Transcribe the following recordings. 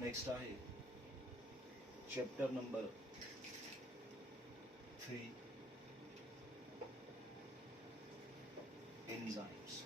Next आहे chapter number 3 enzymes.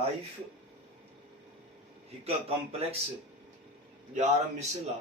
Life हिक complex ॼार मिसल आ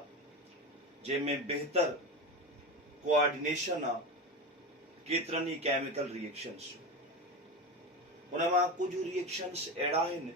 जंहिंमें बेहतर कोऑर्डिनेशन आ केतिरनि ई केमिकल रिएक्शंस जो। उन मां कुझु रिएक्शंस अहिड़ा आहिनि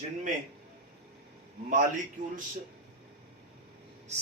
जिन में मॉलिक्यूल्स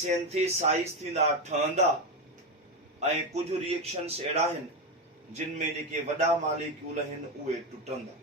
सिंथेसाइज थींदा ठहंदा ऐं कुझु रिएक्शंस अहिड़ा आहिनि जिन में जेके वॾा मॉलिक्यूल आहिनि उहे टुटंदा।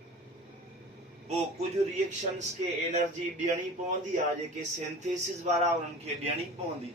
पोइ कुझु रिएक्शंस खे एनर्जी ॾियणी पवंदी आहे जेके सिंथेसिस वारा उन्हनि खे ॾियणी पवंदी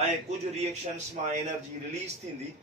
ऐं कुझु रिएक्शंस मां एनर्जी रिलीज थींदी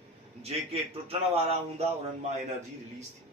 जेके टुटण वारा हूंदा उन्हनि मां एनर्जी रिलीज थींदी।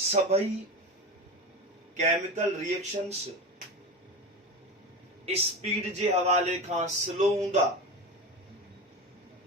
सभई केमिकल रिएक्शंस स्पीड जे हवाले खां स्लो हूंदा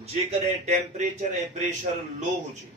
जेकॾहिं टेम्परेचर ऐं प्रेशर लो हुजे।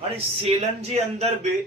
हाणे सेलनि जे अंदर बि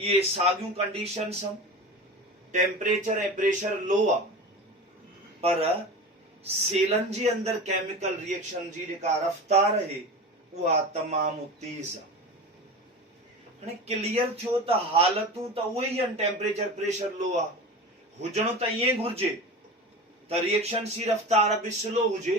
इहे साॻियूं कंडीशन्स आहिनि, टेम्परेचर ऐं प्रेशर लो आहे, पर सेलनि जे अंदर केमिकल रिएक्शन जी जेका रफ़्तार आहे उहा तमामु तेज़ आहे। हाणे क्लियर थियो त हालतूं त उहे ई आहिनि, टेम्परेचर प्रेशर लो आहे, हुजणो त ईअं घुर्जे त रिएक्शन जी रफ़्तार बि स्लो हुजे,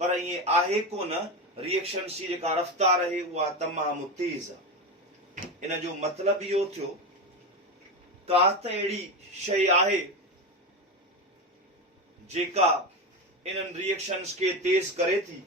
पर ईअं आहे कोन। रिएक्शन जी जेका रफ़्तार आहे उहा तमामु तेज़ आहे। इन जो मतिलबु इहो थियो का त अहिड़ी शइ आहे जेका इन्हनि रिएक्शंस खे तेज़ करे थी,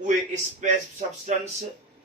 उहे स्पेस सब्सटेंस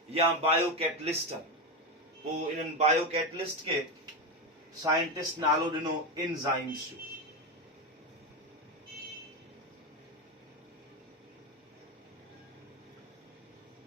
या बायो कैटलिस्ट आहिनि। पोइ इन्हनि बायो कैटलिस्ट खे साइंटिस्ट नालो ॾिनो एंजाइम्स जो।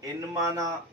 इन माना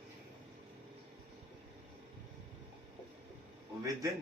विदिन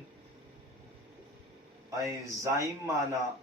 ऐं ज़ाइम माना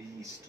ईस्ट।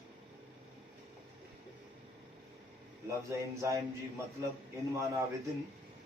लफ्ज़ एंजाइम जी मतलब इन माना विदिन,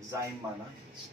ज़ाइम माना ईस्ट।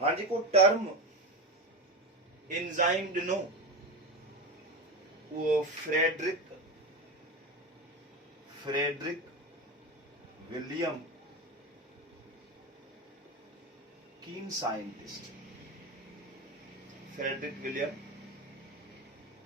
हाणे जेको टर्म एंजाइम ॾिनो उहो फ्रेडरिक विलियम कीन साइंटिस्ट, फ्रेडरिक विलियम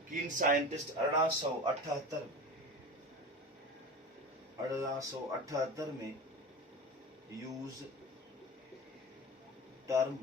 कीन साइंटिस्ट 1878 में यूज टर्म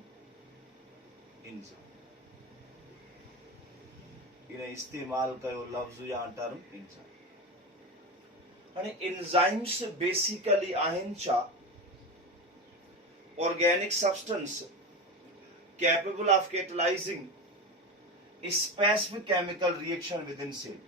एंजाइम, इन इस्तेमाल कयो लफ्ज़ या टर्म एंजाइम। हाणे एंजाइम्स बेसिकली आहिनि छा? Organic substance capable of catalysing specific chemical reaction with in cell.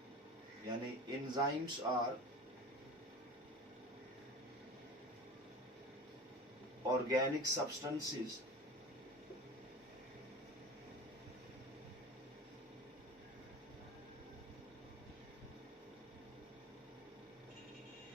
यानी enzymes are organic substances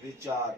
which are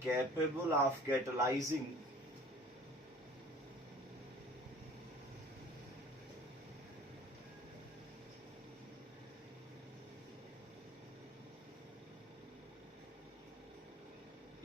capable of catalyzing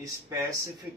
specific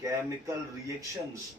chemical reactions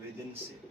within cell।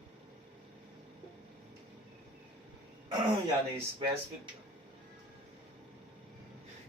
यानी specific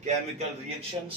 chemical reactions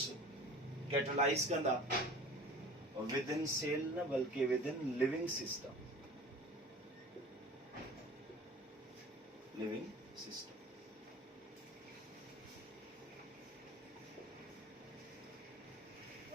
catalyse कंदा with in cell न बल्कि with in living system.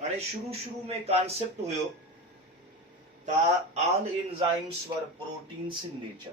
हाणे शुरू में concept हुयो that all enzymes were proteins in nature।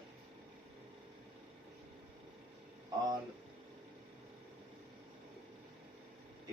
all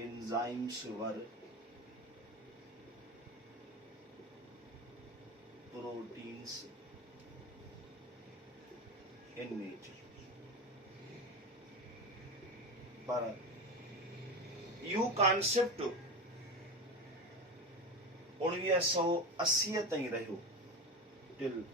enzymes were proteins in nature. पर इहो कॉन्सेप्ट 1980 ताईं रहियो टिल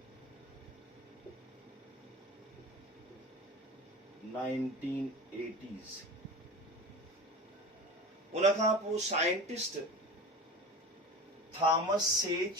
1980s. उन खां पोइ साइंटिस्ट थॉमस सेज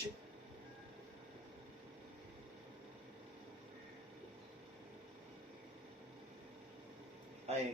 ऐं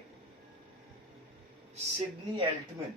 सिडनी एल्टमैन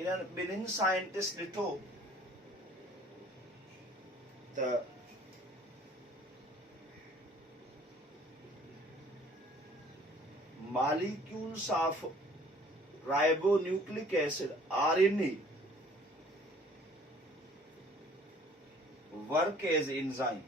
इन्हनि ॿिन्हिनि साइंटिस्ट ॾिठो त molecules of ribonucleic acid RNA work as enzyme.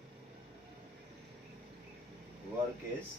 Work as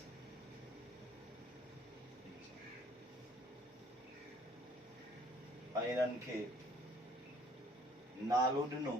इन्हनि खे नालो ॾिनो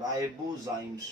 राइबोजाइम्स.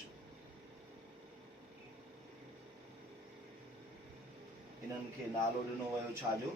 इन्हनि खे नालो ॾिनो वियो छाजो?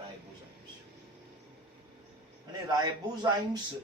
राइबोजाइम्स. हाणे ribozymes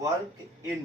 work in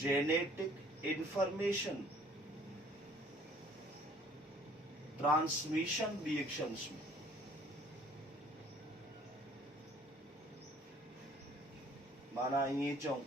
genetic information transmission reactions में. माना ये चऊं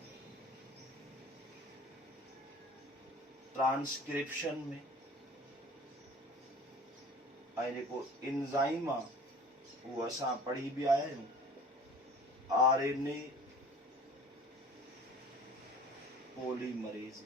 ट्रांसक्रिप्शन में ऐं जेको एंजाइम आहे उहो असां पढ़ी बि आया आहियूं. RNA polymerase.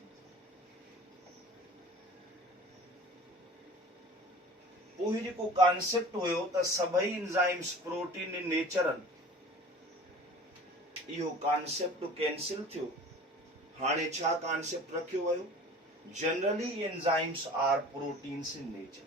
पोइ जेको कॉन्सेप्ट हुयो त सभई एंजाइम्स प्रोटीन इन नेचर आहिनि, इहो कॉन्सेप्ट कैंसिल थियो. हाणे छा कॉन्सेप्ट रखियो वियो? Generally enzymes are proteins in nature.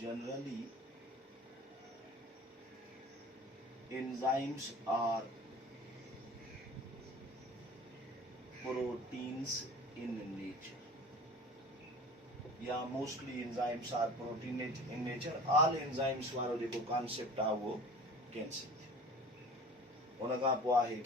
Generally, enzymes are proteins in nature. Yeah, mostly enzymes are protein in nature. All enzymes वारो जेको concept आहे वो cancel थियो. उन खां पोइ आहे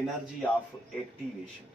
energy of activation.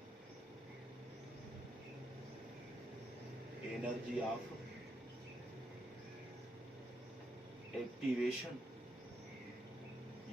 Energy of activation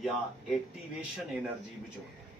या एक्टिवेशन एनर्जी भी चवंदा आहिनि.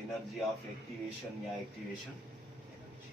एनर्जी ऑफ एक्टिवेशन या एक्टिवेशन एनर्जी.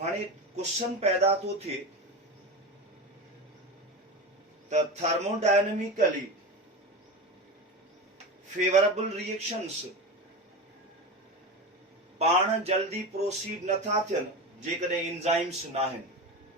हाणे क्वेश्चन पैदा तो थिए त थर्मोडायनेमिकली फेवरेबल रिएक्शंस पाण जल्दी प्रोसीड नथा थियनि जेकॾहिं एंजाइम्स न आहिनि,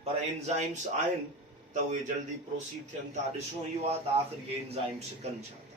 पर एंजाइम्स आहिनि त उहे जल्दी प्रोसीड थियनि था. ॾिसो इहो आहे त आख़िर इहे एंजाइम्स कनि छा था.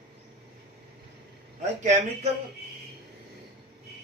हाणे केमिकल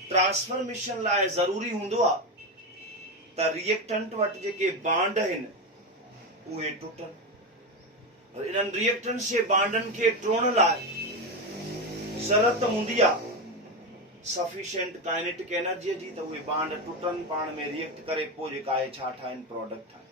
ट्रांसफॉर्मेशन लाइ ज़रूरी हूंदो आहे त रिएक्टेंट वटि जेके बांड आहिनि उहे टुटनि. इन्हनि रिएक्टेंट्स जे बांडनि खे टोड़ण लाइ ज़रूरत हूंदी आहे सफिशिएंट काइनेटिक एनर्जी जी, त उहे बांड टुटनि, पाण में रिएक्ट करे पोइ जेका आहे छा ठाहिनि? प्रोडक्ट ठाहिनि.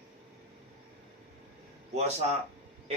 पोइ असां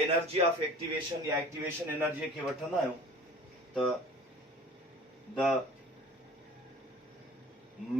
एनर्जी ऑफ एक्टिवेशन या एक्टिवेशन एनर्जी खे वठंदा आहियूं त the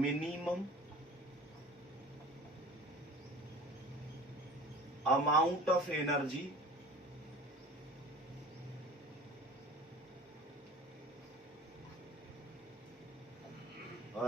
minimum amount of energy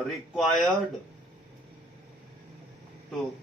required to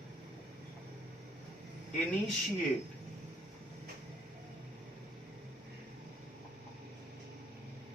initiate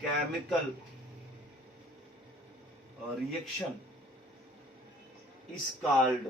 chemical reaction is called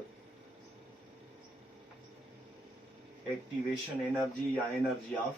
activation energy या energy of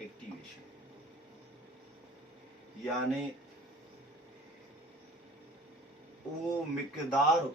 activation. यानी वो मिकदार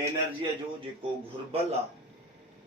एनर्जी जो जेको घुर्बल आ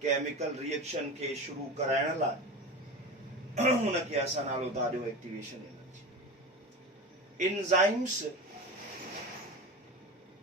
केमिकल रिएक्शन के शुरू कराइण लाइ उनखे असां नालो दारियो activation energy. Enzymes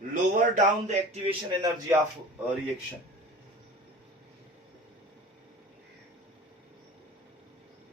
lower down the activation energy of a reaction.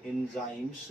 Enzymes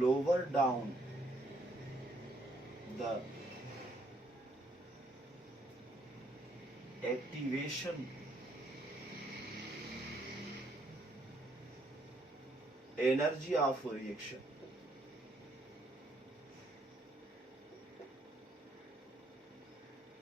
lower down the activation energy of a reaction.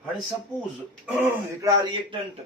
हाणे सपोज हिकिड़ा रिएक्टेंट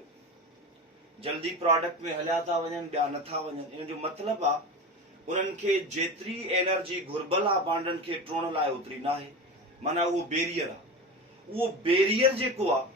जल्दी प्रोडक्ट में हलिया था वञनि ॿिया नथा वञनि. इन जो मतिलबु आहे उन्हनि खे जेतिरी एनर्जी घुर्बल आहे भांडनि खे टोड़ण लाइ ओतिरी न आहे. माना उहो बैरियर आहे. उहो बैरियर जेको आहे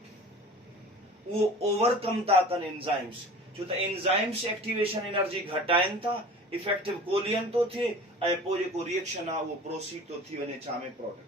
उहो ओवरकम था कनि एंजाइम्स. छो त एंजाइम्स एक्टिवेशन एनर्जी घटाइनि था, इफेक्टिव कोलियन थो थिए ऐं पोइ जेको रिएक्शन आहे उहो प्रोसीड थो थी वञे छा में प्रोडक्ट.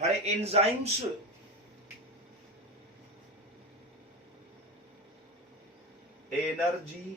हाणे enzymes energy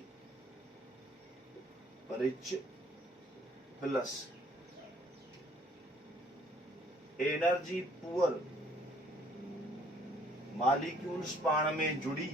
rich plus energy poor molecules पाण में जुड़ी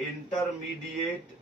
इंटरमीडिएट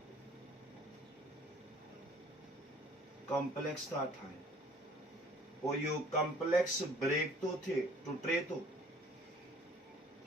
कॉम्प्लेक्स था ठाहिनि. पोइ इहो कॉम्प्लेक्स ब्रेक थो थिए, टुटे थो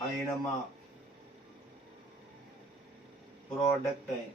ऐं इन मां प्रोडक्ट ऐं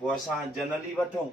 पोइ असां जनरली वठूं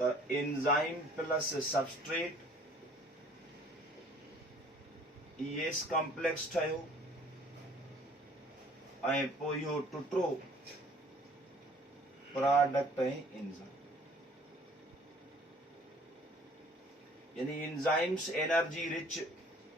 त enzyme plus substrate ES complex ठहियो ऐं पोइ इहो टुटो प्रोडक्ट ऐं एंजाइम. यानी एंजाइम्स एनर्जी रिच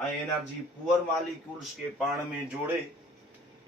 ऐं एनर्जी पुअर मॉलिक्यूल्स के पाण में जोड़े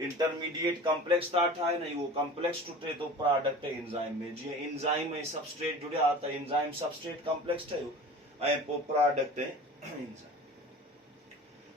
इंटरमीडिएट कॉम्प्लेक्स था ठाहिनि. उहो कॉम्प्लेक्स टुटे थो प्रोडक्ट एंजाइम में. जीअं एंजाइम ऐं सबस्ट्रेट जुड़िया त एंजाइम सबस्ट्रेट कॉम्प्लेक्स ठहियो ऐं पोइ प्रोडक्ट ऐं एंजाइम.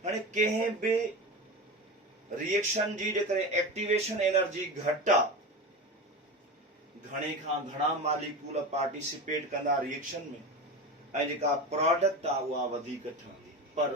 हाणे कंहिं बि रिएक्शन जी जेकॾहिं एक्टिवेशन एनर्जी घटि आहे, घणे खां घणा मॉलिक्यूल पार्टिसिपेट कंदा रिएक्शन में ऐं जेका प्रोडक्ट आहे उहा वधीक ठहंदी. पर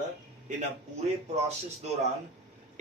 इन पूरे प्रोसेस दौरान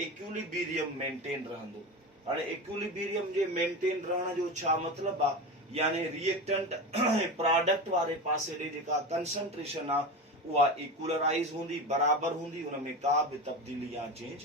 इक्विलिब्रियम मेंटेन रहंदो. हाणे इक्विलिब्रियम जे मेंटेन रहण जो छा मतिलबु आहे? यानी रिएक्टेंट ऐं प्रोडक्ट वारे पासे ॾे जेका कंसंट्रेशन आहे उहा इक्वलाइज हूंदी, बराबर हूंदी. उन में का बि तब्दीली या चेंज